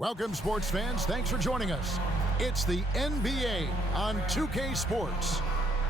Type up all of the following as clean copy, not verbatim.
Welcome, sports fans. Thanks for joining us. It's the NBA on 2K Sports.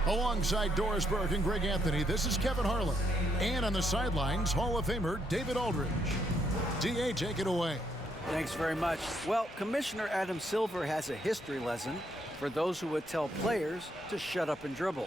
Alongside Doris Burke and Greg Anthony, this is Kevin Harlan. And on the sidelines, Hall of Famer David Aldridge. DA, take it away. Thanks very much. Well, Commissioner Adam Silver has a history lesson for those who would tell players to shut up and dribble.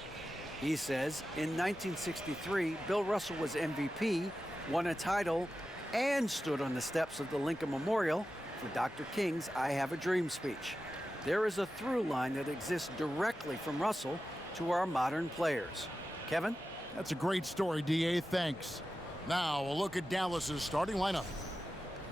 He says in 1963, Bill Russell was MVP, won a title, and stood on the steps of the Lincoln Memorial for Dr. King's I Have a Dream speech. There is a through line that exists directly from Russell to our modern players. Kevin? That's a great story, DA. Thanks. Now, a look at Dallas's starting lineup.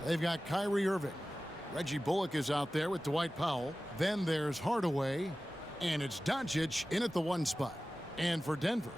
They've got Kyrie Irving. Reggie Bullock is out there with Dwight Powell. Then there's Hardaway. And it's Doncic in at the 1 spot. And for Denver,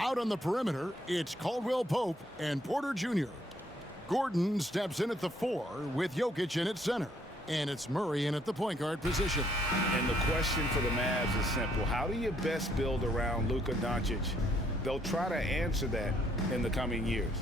out on the perimeter, it's Caldwell Pope and Porter Jr. Gordon steps in at the 4 with Jokic in at center. And it's Murray in at the point guard position. And the question for the Mavs is simple. How do you best build around Luka Doncic? They'll try to answer that in the coming years.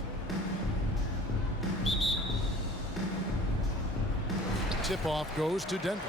Tip-off goes to Denver.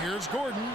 Here's Gordon.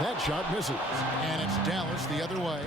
That shot misses. And it's Dallas the other way.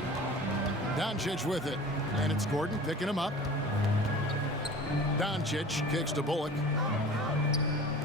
Doncic with it. And it's Gordon picking him up. Doncic kicks to Bullock.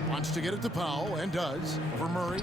Wants to get it to Powell, and does. For Murray.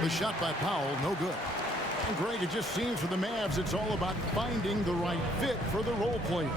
The shot by Powell, no good. And Greg, it just seems for the Mavs, it's all about finding the right fit for the role players.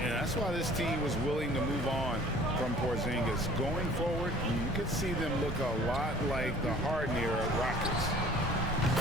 Yeah, that's why this team was willing to move on from Porzingis. Going forward, you could see them look a lot like the Harden-era Rockets.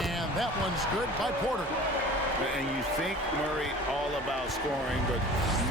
And that one's good by Porter. And you think Murray all about scoring, but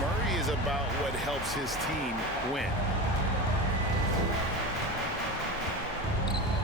Murray is about what helps his team win.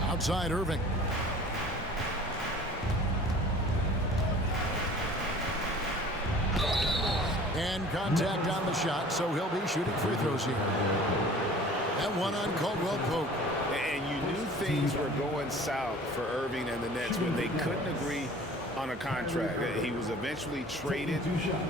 Outside Irving. And contact on the shot, so he'll be shooting free throws here. And one on Caldwell Pope. And you knew things were going south for Irving and the Nets when they couldn't agree on a contract. He was eventually traded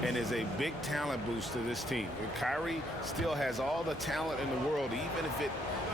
and is a big talent boost to this team. Kyrie still has all the talent in the world, even if it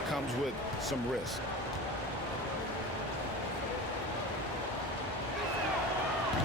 comes with some risk.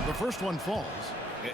The first one falls.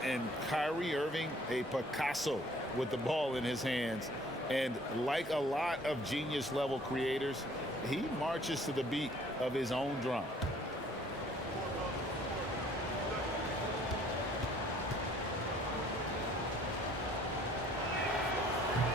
And Kyrie Irving, a Picasso with the ball in his hands. And like a lot of genius-level creators, he marches to the beat of his own drum.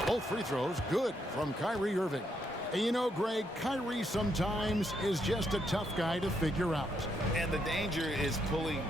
Both free throws good from Kyrie Irving. And you know, Greg, Kyrie sometimes is just a tough guy to figure out. And the danger is pulling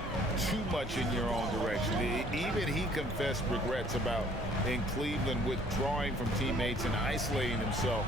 too much in your own direction. Even he confessed regrets about in Cleveland withdrawing from teammates and isolating himself.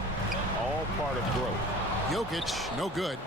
All part of growth. Jokic, no good.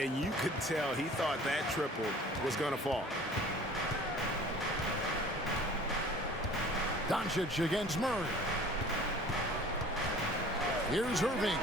And you could tell he thought that triple was going to fall. Doncic against Murray. Here's Irving.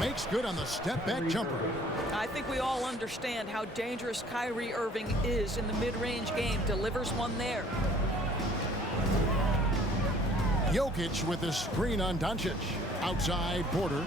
Makes good on the step-back jumper. I think we all understand how dangerous Kyrie Irving is in the mid-range game. Delivers one there. Jokic with the screen on Doncic. Outside Porter.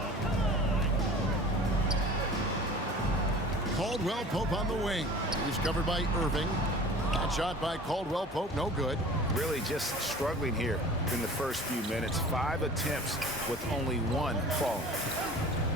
Caldwell Pope on the wing. He's covered by Irving. That shot by Caldwell Pope, no good. Really just struggling here in the first few minutes. 5 attempts with only 1 fall.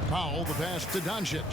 Powell, the pass to Doncic.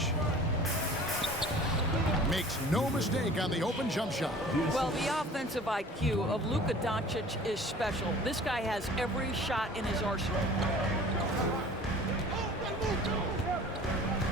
Makes no mistake on the open jump shot. Well, the offensive IQ of Luka Doncic is special. This guy has every shot in his arsenal.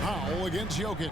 Powell against Jokic.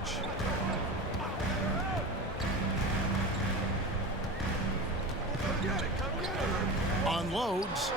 Unloads.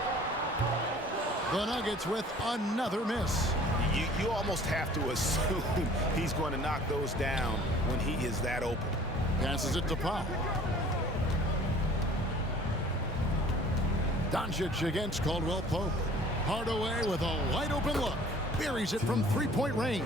The Nuggets with another miss. You almost have to assume he's going to knock those down when he is that open. Passes it to Powell. Doncic against Caldwell Pope. Hardaway with a wide open look. Buries it from three-point range.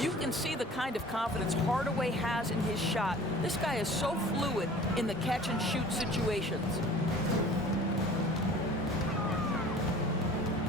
You can see the kind of confidence Hardaway has in his shot. This guy is so fluid in the catch-and-shoot situations.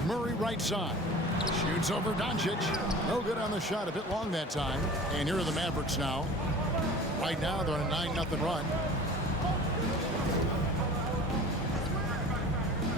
Murray right side. Shoots over Doncic. No good on the shot. A bit long that time. And here are the Mavericks now. Right now, they're on a 9-0 run.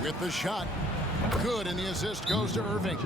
With the shot. Good, and the assist goes to Irving.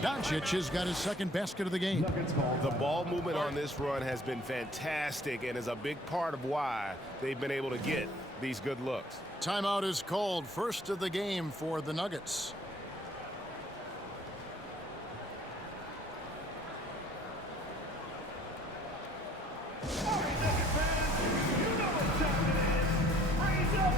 Doncic has got his second basket of the game. The ball movement on this run has been fantastic and is a big part of why they've been able to get these good looks. Timeout is called. First of the game for the Nuggets.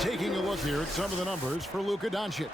Taking a look here at some of the numbers for Luka Doncic.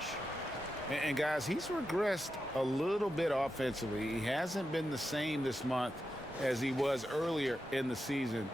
And guys, he's regressed a little bit offensively. He hasn't been the same this month as he was earlier in the season.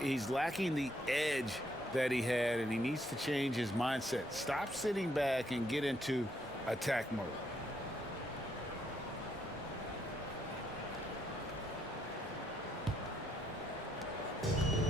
He's lacking the edge that he had, and he needs to change his mindset. Stop sitting back and get into attack mode.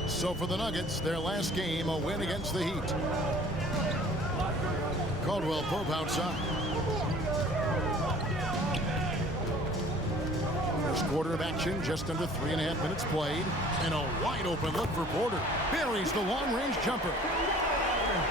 So for the Nuggets, their last game, a win against the Heat. Caldwell Pope outside. First quarter of action, just under 3.5 minutes played. And a wide open look for Porter. Buries the long-range jumper.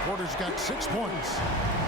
Porter's got 6 points.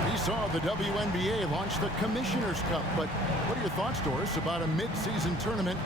We saw the WNBA launch the Commissioner's Cup, but what are your thoughts, Doris, about a mid-season tournament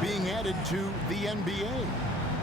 being added to the NBA?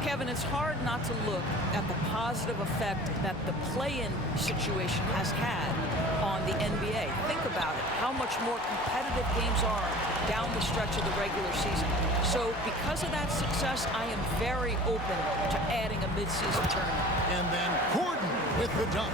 Kevin, it's hard not to look at the positive effect that the play-in situation has had on the NBA. Think about it, how much more competitive games are down the stretch of the regular season. So because of that success, I am very open to adding a mid-season tournament. And then Gordon with the dunk.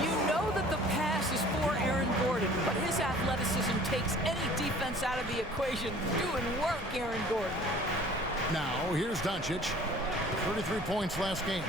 You know that the pass is for Aaron Gordon, but his athleticism takes any defense out of the equation. Doing work, Aaron Gordon. Now, here's Doncic. 33 points last game.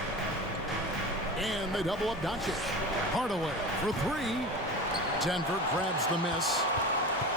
And they double up Doncic. Hardaway for 3. Denver grabs the miss.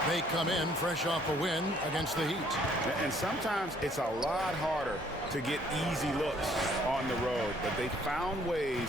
They come in fresh off a win against the Heat. And sometimes it's a lot harder to get easy looks on the road, but they found ways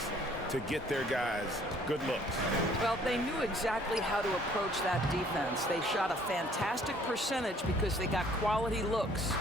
to get their guys good looks. Well, they knew exactly how to approach that defense. They shot a fantastic percentage because they got quality looks.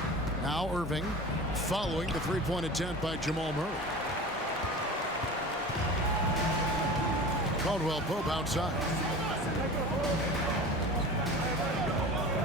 Now Irving following the three-point attempt by Jamal Murray. Caldwell Pope outside.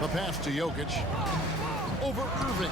The pass to Jokic. Over Irving.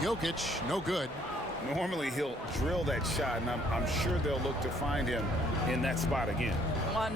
Jokic, no good. Normally he'll drill that shot, and I'm sure they'll look to find him in that spot again.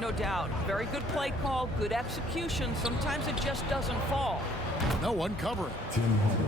No doubt. Very good play call, good execution. Sometimes it just doesn't fall. No one covering.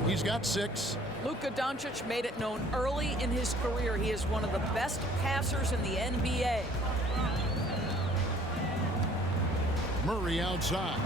He's got 6. Luka Doncic made it known early in his career he is one of the best passers in the NBA. Murray outside.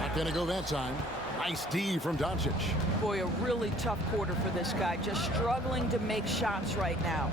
Not going to go that time. Nice D from Doncic. Boy, a really tough quarter for this guy. Just struggling to make shots right now.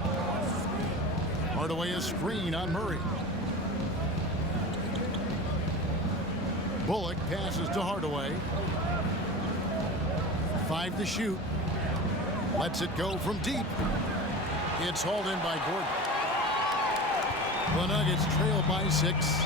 Hardaway a screen on Murray. Bullock passes to Hardaway. 5 to shoot. Lets it go from deep. It's hauled in by Gordon. The Nuggets trail by 6.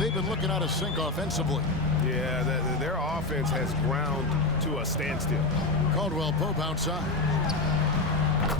They've been looking out of sync offensively. Yeah, their offense has ground to a standstill. Caldwell Pope outside.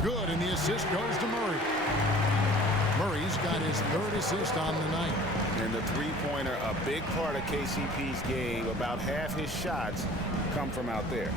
Good, and the assist goes to Murray. Murray's got his 3rd assist on the night. And the three-pointer, a big part of KCP's game. About half his shots come from out there.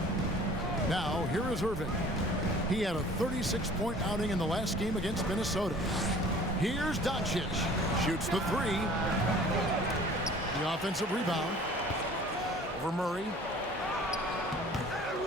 Now, here is Irving. He had a 36-point outing in the last game against Minnesota. Here's Doncic. Shoots the 3. The offensive rebound. Over Murray.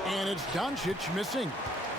And it's Doncic missing.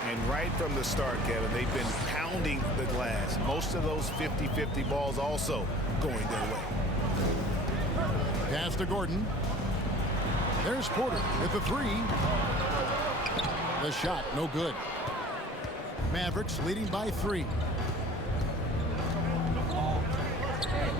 And right from the start, Kevin, they've been pounding the glass. Most of those 50-50 balls also going their way. Pass to Gordon. There's Porter with the 3. The shot, no good. Mavericks leading by 3.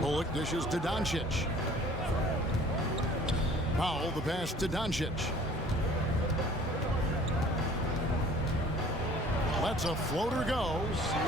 Bullock dishes to Doncic. Powell, the pass to Doncic. Lets a floater go.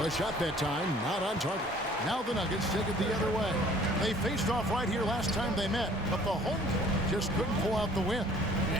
The shot that time, not on target. Now the Nuggets take it the other way. They faced off right here last time they met, but the home court just couldn't pull out the win.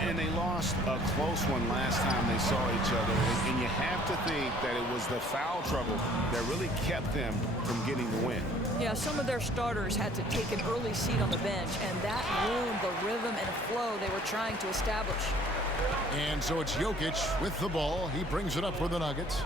And they lost a close one last time they saw each other. And you have to think that it was the foul trouble that really kept them from getting the win. Yeah, some of their starters had to take an early seat on the bench, and that ruined the rhythm and flow they were trying to establish. And so it's Jokic with the ball. He brings it up for the Nuggets.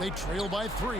They trail by 3.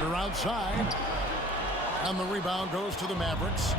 They're outside. And the rebound goes to the Mavericks.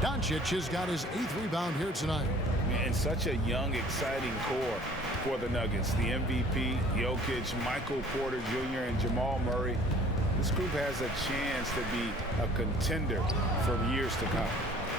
Doncic has got his 8th rebound here tonight. And such a young, exciting core for the Nuggets. The MVP, Jokic, Michael Porter Jr., and Jamal Murray. This group has a chance to be a contender for years to come.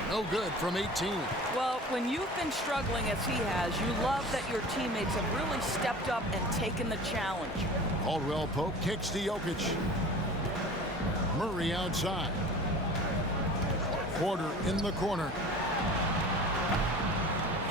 No good from 18. Well, when you've been struggling as he has, you love that your teammates have really stepped up and taken the challenge. Caldwell Pope kicks to Jokic. Murray outside. Porter in the corner.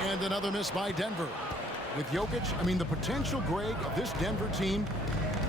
And another miss by Denver. With Jokic, I mean, the potential, Greg, of this Denver team,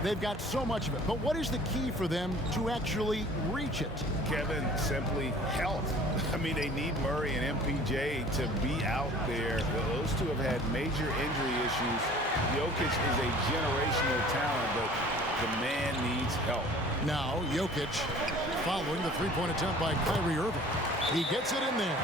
they've got so much of it. But what is the key for them to actually reach it? Kevin, simply health. I mean, they need Murray and MPJ to be out there. Those two have had major injury issues. Jokic is a generational talent, but the man needs help. Now, Jokic following the three-point attempt by Kyrie Irving. He gets it in there.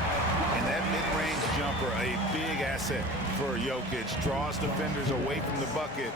And that mid-range jumper, a big asset for Jokic. Draws defenders away from the bucket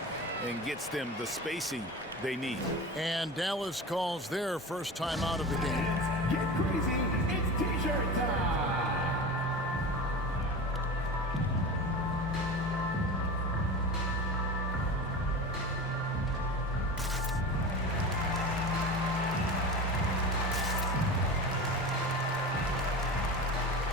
and gets them the spacing they need. And Dallas calls their first time out of the game. Get crazy, it's T-shirt time.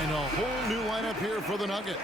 And a whole new lineup here for the Nuggets.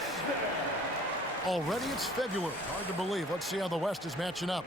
Already it's February. Hard to believe. Let's see how the West is matching up.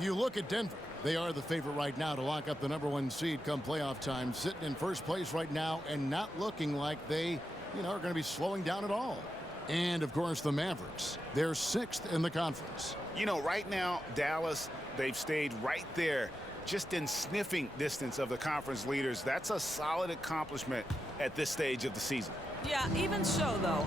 You look at Denver. They are the favorite right now to lock up the #1 seed come playoff time. Sitting in first place right now and not looking like they, are going to be slowing down at all. And, of course, the Mavericks. They're 6th in the conference. Right now, Dallas, they've stayed right there, just in sniffing distance of the conference leaders. That's a solid accomplishment at this stage of the season. Yeah, even so, though,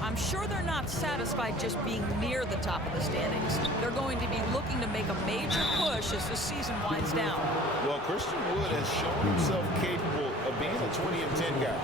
I'm sure they're not satisfied just being near the top of the standings. They're going to be looking to make a major push as the season winds down. Well, Christian Wood has shown himself capable of being a 20-10 guy,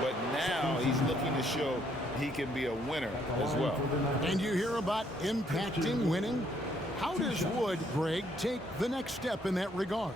but now he's looking to show he can be a winner as well. And you hear about impacting winning? How does Wood, Greg, take the next step in that regard?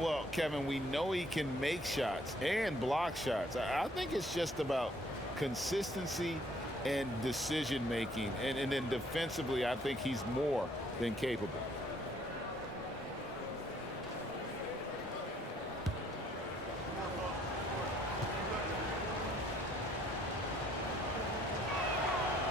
Well, Kevin, we know he can make shots and block shots. I think it's just about consistency and decision making, and then defensively I think he's more than capable.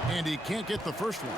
And he can't get the first one.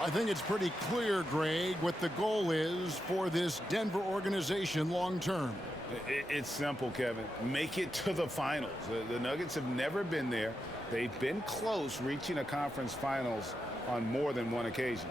I think it's pretty clear, Greg, what the goal is for this Denver organization long term. It's simple, Kevin. Make it to the finals. The Nuggets have never been there. They've been close reaching a conference finals on more than one occasion.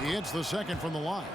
He hits the second from the line.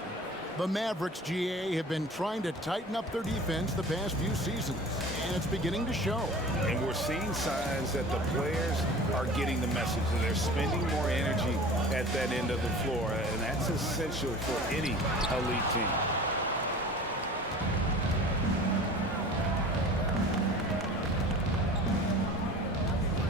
The Mavericks, GA, have been trying to tighten up their defense the past few seasons, and it's beginning to show. And we're seeing signs that the players are getting the message, and they're spending more energy at that end of the floor, and that's essential for any elite team.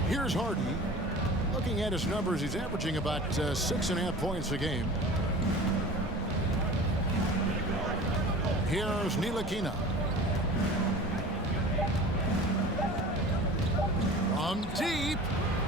Here's Hardy. Looking at his numbers, he's averaging about 6.5 points a game. Here's Ntilikina. From deep.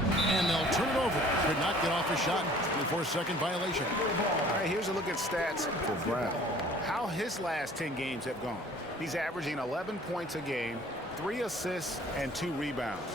And they'll turn it over. Could not get off a shot. 24-second violation. All right, here's a look at stats for Brown. How his last 10 games have gone. He's averaging 11 points a game, 3 assists, and 2 rebounds.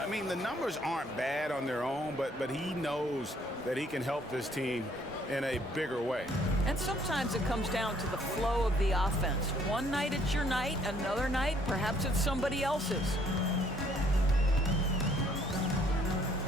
I mean, the numbers aren't bad on their own, but he knows that he can help this team in a bigger way. And sometimes it comes down to the flow of the offense. One night it's your night, another night perhaps it's somebody else's.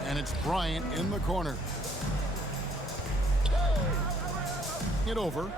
And it's Bryant in the corner. It over.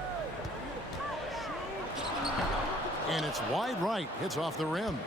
And it's wide right. Hits off the rim.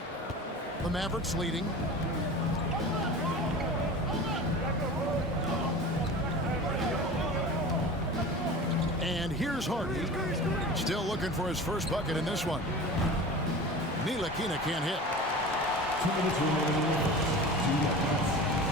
The Mavericks leading. And here's Hardy. Still looking for his first bucket in this one. Ntilikina can't hit.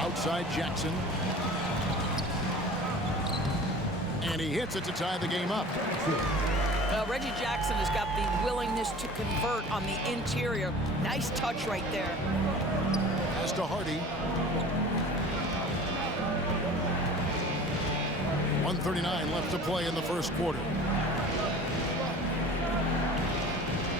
Outside Jackson. And he hits it to tie the game up. Well, Reggie Jackson has got the willingness to convert on the interior. Nice touch right there. Pass to Hardy. 1:39 left to play in the first quarter.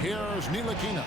Here's Ntilikina.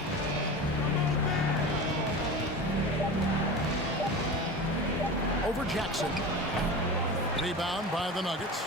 Over Jackson. Rebound by the Nuggets.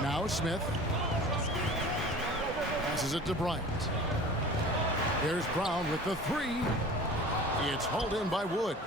Now Smith. Passes it to Bryant. Here's Brown with the three. It's hauled in by Wood.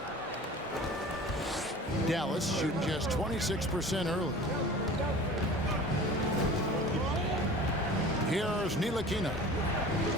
Dallas shooting just 26% early. Here's Ntilikina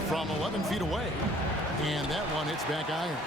from 11 feet away. And that one hits back iron.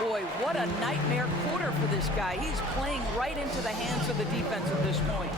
Boy, what a nightmare quarter for this guy. He's playing right into the hands of the defense at this point.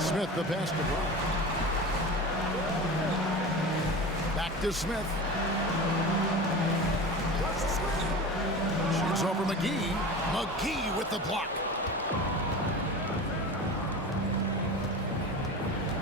Smith, the pass to Bryant. Back to Smith. Shoots over McGee. McGee with the block.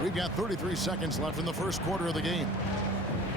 We've got 33 seconds left in the first quarter of the game.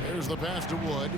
There's the pass to Wood.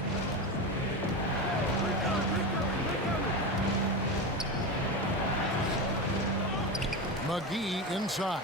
McGee inside.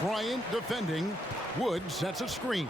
Bryant defending. Wood sets a screen.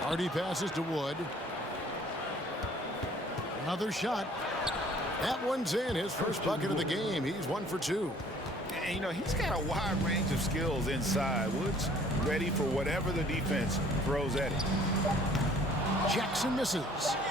Hardy passes to Wood. Another shot. That one's in. His first bucket of the game. He's 1 for 2. And, you know, he's got a wide range of skills inside. Wood's ready for whatever the defense throws at him. Jackson misses.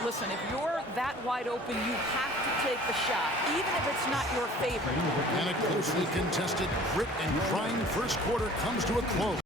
Listen, if you're that wide open, you have to take the shot, even if it's not your favorite. And a closely contested grit and grind first quarter comes to a close.